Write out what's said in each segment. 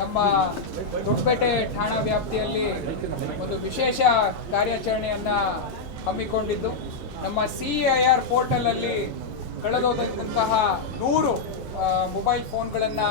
ನಮ್ಮ ದೊಡ್ಡಪೇಟೆ ಠಾಣಾ ವ್ಯಾಪ್ತಿಯಲ್ಲಿ ಒಂದು ವಿಶೇಷ ಕಾರ್ಯಾಚರಣೆಯನ್ನು ಹಮ್ಮಿಕೊಂಡಿದ್ದು ನಮ್ಮ CIR ಪೋರ್ಟಲಲ್ಲಿ ಕಳೆದೋದಂತಹ 100 ಮೊಬೈಲ್ ಫೋನ್ಗಳನ್ನು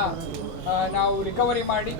ನಾವು ರಿಕವರಿ ಮಾಡಿ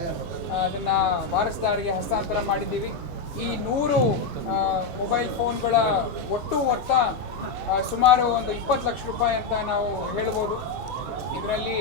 ಅದನ್ನು ವಾರಸುದಾರರಿಗೆ ಹಸ್ತಾಂತರ ಮಾಡಿದ್ದೀವಿ. ಈ 100 ಮೊಬೈಲ್ ಫೋನ್ಗಳ ಒಟ್ಟು ಮೊತ್ತ ಸುಮಾರು ಒಂದು 20 ಲಕ್ಷ ರೂಪಾಯಿ ಅಂತ ನಾವು ಹೇಳ್ಬೋದು. ಇದರಲ್ಲಿ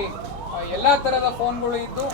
ಎಲ್ಲ ಥರದ ಫೋನ್ಗಳು ಇದ್ದು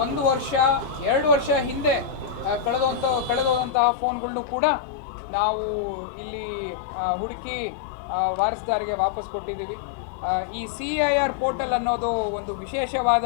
1 ವರ್ಷ 2 ವರ್ಷ ಹಿಂದೆ ಕಳೆದೋದಂತಹ ಫೋನ್ಗಳನ್ನು ಕೂಡ ನಾವು ಇಲ್ಲಿ ಹುಡುಕಿ ವಾರಸುದಾರರಿಗೆ ವಾಪಸ್ ಕೊಟ್ಟಿದ್ದೀವಿ. ಈ CIR ಪೋರ್ಟಲ್ ಅನ್ನೋದು ಒಂದು ವಿಶೇಷವಾದ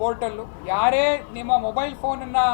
ಪೋರ್ಟಲ್ಲು. ಯಾರೇ ನಿಮ್ಮ ಮೊಬೈಲ್ ಫೋನನ್ನು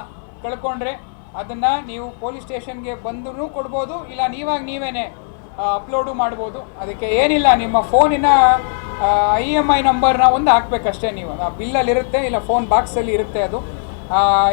ಕಳ್ಕೊಂಡ್ರೆ ಅದನ್ನು ನೀವು ಪೊಲೀಸ್ ಸ್ಟೇಷನ್ಗೆ ಬಂದರೂ ಕೊಡ್ಬೋದು, ಇಲ್ಲ ನೀವೇ ಅಪ್ಲೋಡು ಮಾಡ್ಬೋದು. ಅದಕ್ಕೆ ಏನಿಲ್ಲ, ನಿಮ್ಮ ಫೋನಿನ IMI ನಂಬರ್ನ ಒಂದು ಹಾಕಬೇಕಷ್ಟೇ. ನೀವು ಬಿಲ್ಲಲ್ಲಿರುತ್ತೆ, ಇಲ್ಲ ಫೋನ್ ಬಾಕ್ಸಲ್ಲಿ ಇರುತ್ತೆ. ಅದು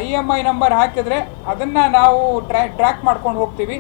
IMI ನಂಬರ್ ಹಾಕಿದ್ರೆ ಅದನ್ನು ನಾವು ಟ್ರ್ಯಾಕ್ ಮಾಡ್ಕೊಂಡು ಹೋಗ್ತೀವಿ.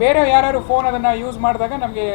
ಬೇರೆ ಯಾರು ಫೋನ್ ಅದನ್ನು ಯೂಸ್ ಮಾಡಿದಾಗ ನಮಗೆ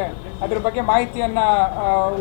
ಅದ್ರ ಬಗ್ಗೆ ಮಾಹಿತಿಯನ್ನು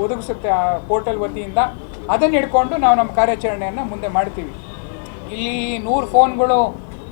ಒದಗಿಸುತ್ತೆ ಆ ಪೋರ್ಟಲ್ ವತಿಯಿಂದ. ಅದನ್ನು ಹಿಡ್ಕೊಂಡು ನಾವು ನಮ್ಮ ಕಾರ್ಯಾಚರಣೆಯನ್ನು ಮುಂದೆ ಮಾಡ್ತೀವಿ. ಇಲ್ಲಿ 100 ಫೋನ್ಗಳು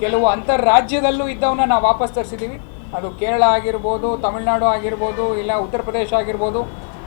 ಕೆಲವು ಅಂತರ್ರಾಜ್ಯದಲ್ಲೂ ಇದ್ದವನ್ನ ನಾವು ವಾಪಸ್ ತರಿಸಿದ್ದೀವಿ. ಅದು ಕೇರಳ ಆಗಿರ್ಬೋದು, ತಮಿಳುನಾಡು ಆಗಿರ್ಬೋದು, ಇಲ್ಲ ಉತ್ತರ ಪ್ರದೇಶ ಆಗಿರ್ಬೋದು.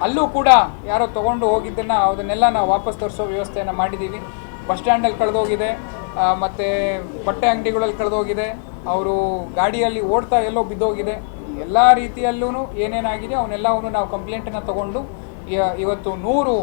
ಅಲ್ಲೂ ಕೂಡ ಯಾರೋ ತೊಗೊಂಡು ಹೋಗಿದ್ದನ್ನು ಅದನ್ನೆಲ್ಲ ನಾವು ವಾಪಸ್ ತರಿಸೋ ವ್ಯವಸ್ಥೆಯನ್ನು ಮಾಡಿದ್ದೀವಿ. ಬಸ್ ಸ್ಟ್ಯಾಂಡಲ್ಲಿ ಕಳೆದೋಗಿದೆ, ಮತ್ತು ಬಟ್ಟೆ ಅಂಗಡಿಗಳಲ್ಲಿ ಕಳೆದೋಗಿದೆ, ಅವರು ಗಾಡಿಯಲ್ಲಿ ಓಡ್ತಾ ಎಲ್ಲೋ ಬಿದ್ದೋಗಿದೆ. ಎಲ್ಲ ರೀತಿಯಲ್ಲೂ ಏನೇನಾಗಿದೆ ಅವನ್ನೆಲ್ಲವನ್ನು ನಾವು ಕಂಪ್ಲೇಂಟನ್ನು ತೊಗೊಂಡು ಇವತ್ತು 100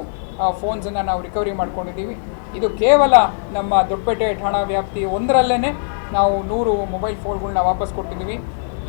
ಫೋನ್ಸನ್ನು ನಾವು ರಿಕವರಿ ಮಾಡ್ಕೊಂಡಿದ್ದೀವಿ. ಇದು ಕೇವಲ ನಮ್ಮ ದೊಡ್ಡಪೇಟೆ ಠಾಣಾ ವ್ಯಾಪ್ತಿ ಒಂದರಲ್ಲೇ ನಾವು 100 ಮೊಬೈಲ್ ಫೋನ್ಗಳನ್ನ ವಾಪಸ್ ಕೊಟ್ಟಿದ್ದೀವಿ.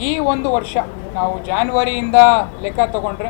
ಈ 1 ವರ್ಷ ನಾವು ಜಾನ್ವರಿಯಿಂದ ಲೆಕ್ಕ ತೊಗೊಂಡ್ರೆ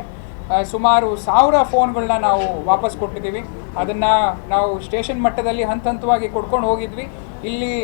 ಸುಮಾರು 1000 ಫೋನ್ಗಳನ್ನ ನಾವು ವಾಪಸ್ ಕೊಟ್ಟಿದ್ದೀವಿ. ಅದನ್ನು ನಾವು ಸ್ಟೇಷನ್ ಮಟ್ಟದಲ್ಲಿ ಹಂತವಾಗಿ ಕೊಡ್ಕೊಂಡು ಹೋಗಿದ್ವಿ. ಇಲ್ಲಿ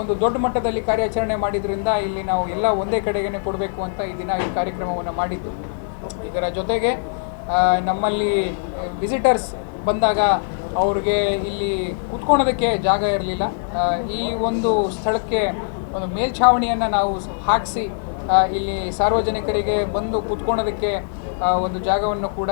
ಒಂದು ದೊಡ್ಡ ಮಟ್ಟದಲ್ಲಿ ಕಾರ್ಯಾಚರಣೆ ಮಾಡಿದ್ರಿಂದ ಇಲ್ಲಿ ನಾವು ಎಲ್ಲ ಒಂದೇ ಕಡೆಗೇ ಕೊಡಬೇಕು ಅಂತ ಈ ದಿನ ಈ ಕಾರ್ಯಕ್ರಮವನ್ನು ಮಾಡಿದ್ದು. ಇದರ ಜೊತೆಗೆ ನಮ್ಮಲ್ಲಿ ವಿಸಿಟರ್ಸ್ ಬಂದಾಗ ಅವ್ರಿಗೆ ಇಲ್ಲಿ ಕೂತ್ಕೊಳ್ಳೋದಕ್ಕೆ ಜಾಗ ಇರಲಿಲ್ಲ. ಈ ಒಂದು ಸ್ಥಳಕ್ಕೆ ಒಂದು ಮೇಲ್ಛಾವಣಿಯನ್ನು ನಾವು ಹಾಕಿಸಿ ಇಲ್ಲಿ ಸಾರ್ವಜನಿಕರಿಗೆ ಬಂದು ಕೂತ್ಕೊಳ್ಳೋದಕ್ಕೆ ಒಂದು ಜಾಗವನ್ನು ಕೂಡ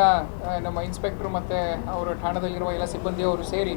ನಮ್ಮ ಇನ್ಸ್ಪೆಕ್ಟ್ರು ಮತ್ತು ಅವರು ಠಾಣದಲ್ಲಿರುವ ಎಲ್ಲ ಸಿಬ್ಬಂದಿಯವರು ಸೇರಿ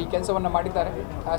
ಈ ಕೆಲಸವನ್ನು ಮಾಡಿದ್ದಾರೆ.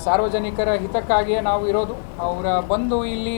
ಸಾರ್ವಜನಿಕರ ಹಿತಕ್ಕಾಗಿಯೇ ನಾವು ಇರೋದು. ಅವರ ಬಂದು ಇಲ್ಲಿ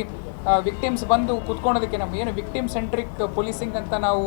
ವಿಕ್ಟಿಮ್ಸ್ ಬಂದು ಕೂತ್ಕೊಳ್ಳೋದಕ್ಕೆ ನಮ್ಮ ಏನು ವಿಕ್ಟಿಮ್ ಸೆಂಟ್ರಿಕ್ ಪೊಲೀಸಿಂಗ್ ಅಂತ ನಾವು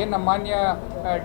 ಏನು ನಮ್ಮ ಮಾನ್ಯ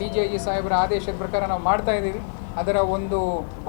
DGIG ಸಾಹೇಬರ ಆದೇಶದ ಪ್ರಕಾರ ನಾವು ಮಾಡ್ತಾ ಇದ್ದೀವಿ. ಅದರ ಒಂದು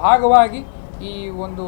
ಭಾಗವಾಗಿ ಈ ಒಂದು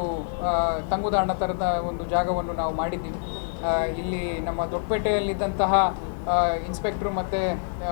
ತಂಗುದಾಣ ಥರದ ಒಂದು ಜಾಗವನ್ನು ನಾವು ಮಾಡಿದ್ದೀವಿ. ಇಲ್ಲಿ ನಮ್ಮ ದೊಡ್ಡಪೇಟೆಯಲ್ಲಿದ್ದಂತಹ ಇನ್ಸ್ಪೆಕ್ಟ್ರು ಮತ್ತು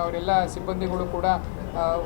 ಅವರೆಲ್ಲ ಸಿಬ್ಬಂದಿಗಳು ಕೂಡ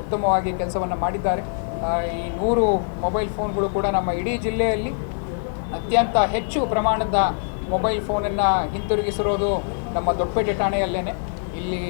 ಉತ್ತಮವಾಗಿ ಕೆಲಸವನ್ನು ಮಾಡಿದ್ದಾರೆ. ಈ 100 ಮೊಬೈಲ್ ಫೋನ್ಗಳು ಕೂಡ ನಮ್ಮ ಇಡೀ ಜಿಲ್ಲೆಯಲ್ಲಿ ಅತ್ಯಂತ ಹೆಚ್ಚು ಪ್ರಮಾಣದ ಮೊಬೈಲ್ ಫೋನನ್ನು ಹಿಂತಿರುಗಿಸಿರೋದು ನಮ್ಮ ದೊಡ್ಡಪೇಟೆ ಠಾಣೆಯಲ್ಲೇ. ಇಲ್ಲಿ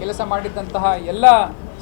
ಕೆಲಸ ಮಾಡಿದ್ದಂತಹ ಎಲ್ಲ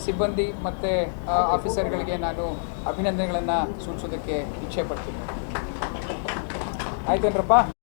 ಸಿಬ್ಬಂದಿ ಮತ್ತು ಆಫೀಸರ್ಗಳಿಗೆ ನಾನು ಅಭಿನಂದನೆಗಳನ್ನು ಸೂಚಿಸೋದಕ್ಕೆ ಇಚ್ಛೆ ಪಡ್ತೀನಿ. ಆಯ್ತೇನ್ರಪ್ಪ?